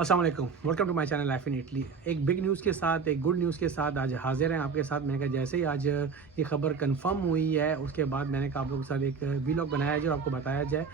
السلام علیکم، welcome to my channel life in Italy. ایک بگ نیوز کے ساتھ، ایک گڈ نیوز کے ساتھ آج حاضر ہیں آپ کے ساتھ۔ میں کہا جیسے ہی آج یہ خبر کنفرم ہوئی ہے اس کے بعد میں نے کہا آپ لوگوں کے ساتھ ایک ویلاگ بنایا جائے اور آپ کو بتایا جائے۔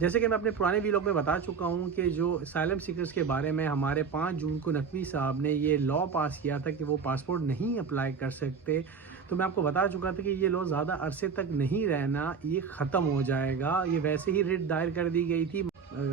جیسے کہ میں اپنے پرانے ویلاگ میں بتا چکا ہوں کہ جو اسائلم سیکرز کے بارے میں ہمارے 5 جون کو نقوی صاحب نے یہ لاء پاس کیا تھا کہ وہ پاسپورٹ نہیں اپلائی کر سکتے، تو میں آپ کو بتا چکا تھا کہ یہ لاء زیادہ عرصے تک نہیں رہنا، یہ ختم ہو جائے گا۔ یہ ویسے ہی ریٹ دائر کر دی گئی تھی۔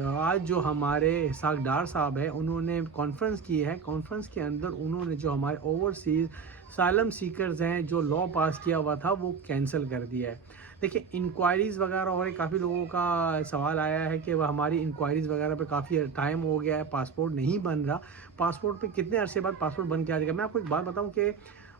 آج جو ہمارے اسحاق ڈار صاحب ہیں انہوں نے کانفرنس کی ہے، کانفرنس کے اندر انہوں نے جو ہمارے اوورسیز اسائلم سیکرز ہیں جو لاء پاس کیا ہوا تھا وہ کینسل کر دیا ہے۔ دیکھیں انکوائریز وغیرہ اور کافی لوگوں کا سوال آیا ہے کہ وہ ہماری انکوائریز وغیرہ پہ کافی ٹائم ہو گیا ہے، پاسپورٹ نہیں بن رہا، پاسپورٹ پہ کتنے عرصے بعد پاسپورٹ بن کے آ جائے گا۔ میں آپ کو ایک بات بتاؤں کہ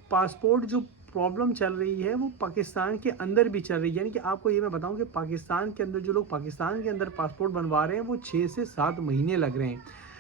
پاسپورٹ جو پرابلم چل رہی ہے وہ پاکستان کے اندر بھی چل رہی ہے، یعنی کہ آپ کو یہ میں بتاؤں کہ پاکستان کے اندر جو لوگ پاکستان کے اندر پاسپورٹ بنوا رہے ہیں وہ 6 سے 7 مہینے لگ رہے ہیں،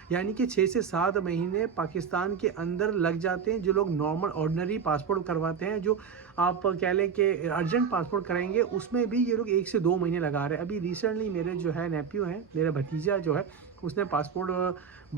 یعنی کہ 6 سے 7 مہینے پاکستان کے اندر لگ جاتے ہیں۔ جو لوگ نارمل آرڈنری پاسپورٹ کرواتے ہیں، جو آپ کہہ لیں کہ ارجنٹ پاسپورٹ کریں گے، اس میں بھی یہ لوگ 1 سے 2 مہینے لگا رہے ہیں۔ ابھی ریسنٹلی میرے جو ہے نیپیو ہیں، میرا بھتیجا جو ہے اس نے پاسپورٹ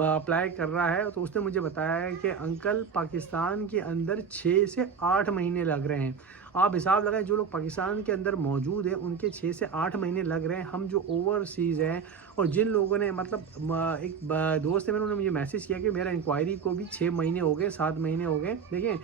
اپلائی کر رہا ہے، تو اس نے مجھے بتایا ہے کہ انکل پاکستان کے اندر 6 سے 8 مہینے لگ رہے ہیں۔ آپ حساب لگائیں جو لوگ پاکستان کے اندر موجود ہیں ان کے 6 سے 8 مہینے لگ رہے ہیں۔ ہم جو اوورسیز ہیں اور جن لوگوں نے مطلب ایک دوست ہے انہوں نے مجھے میسیج کیا کہ میرا انکوائری کو بھی 6 مہینے ہو گئے، 7 مہینے ہو گئے۔ دیکھیں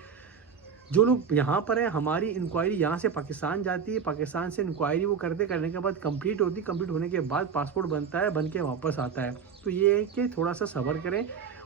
جو لوگ یہاں پر ہیں، ہماری انکوائری یہاں سے پاکستان جاتی ہے، پاکستان سے انکوائری وہ کرنے کے بعد کمپلیٹ ہوتی، کمپلیٹ ہونے کے بعد پاسپورٹ بنتا ہے، بن کے واپس آتا ہے۔ تو یہ ہے کہ تھوڑا سا صبر کریں۔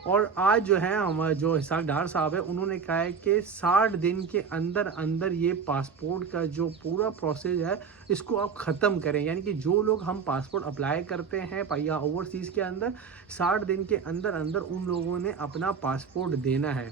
اور آج جو ہے ہمارے جو اسحاق ڈار صاحب ہے انہوں نے کہا ہے کہ 60 دن کے اندر اندر یہ پاسپورٹ کا جو پورا پروسیس ہے اس کو آپ ختم کریں، یعنی کہ جو لوگ ہم پاسپورٹ اپلائی کرتے ہیں یا اوورسیز کے اندر 60 دن کے اندر اندر ان لوگوں نے اپنا پاسپورٹ دینا ہے۔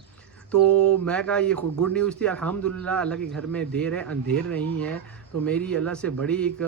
تو میں کہا یہ گڈ نیوز تھی، الحمدللہ اللہ کے گھر میں دیر ہے اندھیر نہیں ہے۔ تو میری اللہ سے بڑی ایک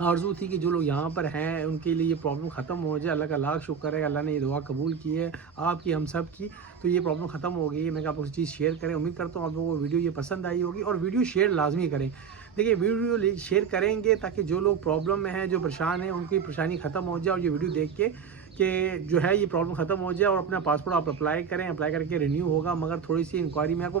آرزو تھی کہ جو لوگ یہاں پر ہیں ان کے لیے یہ پرابلم ختم ہو جائے۔ اللہ کا لاکھ شکر ہے، اللہ نے یہ دعا قبول کی ہے آپ کی، ہم سب کی، تو یہ پرابلم ختم ہو گئی ہے۔ میں کہا آپ اس چیز شیئر کریں، امید کرتا ہوں آپ لوگوں کو ویڈیو یہ پسند آئی ہوگی، اور ویڈیو شیئر لازمی کریں۔ دیکھیے ویڈیو شیئر کریں گے تاکہ جو لوگ پرابلم میں ہیں، جو پریشان ہیں، ان کی پریشانی ختم ہو جائے، اور یہ ویڈیو دیکھ کے کہ جو ہے یہ پرابلم ختم ہو جائے اور اپنا پاسپورٹ آپ اپلائی کریں، اپلائی کر کے رینیو ہوگا۔ مگر تھوڑی سی انکوائری میں آپ کو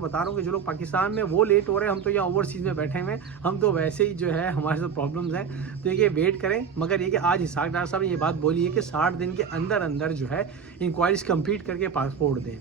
بتا رہا ہوں کہ جو لوگ پاکستان میں وہ لیٹ ہو رہے ہیں، ہم تو یہاں اوورسیز میں بیٹھے ہوئے ہیں، ہم تو ویسے ہی جو ہے ہمارے ساتھ پرابلمز ہیں، تو یہ ویٹ کریں۔ مگر یہ کہ آج اسحاق ڈار صاحب نے یہ بات بولی ہے کہ 60 دن کے اندر اندر جو ہے انکوائریز کمپلیٹ کر کے پاسپورٹ دیں۔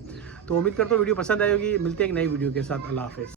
تو امید کرتا ہوں ویڈیو پسند آئے ہوگی، ملتے ہیں ایک نئی ویڈیو کے ساتھ۔ اللہ حافظ۔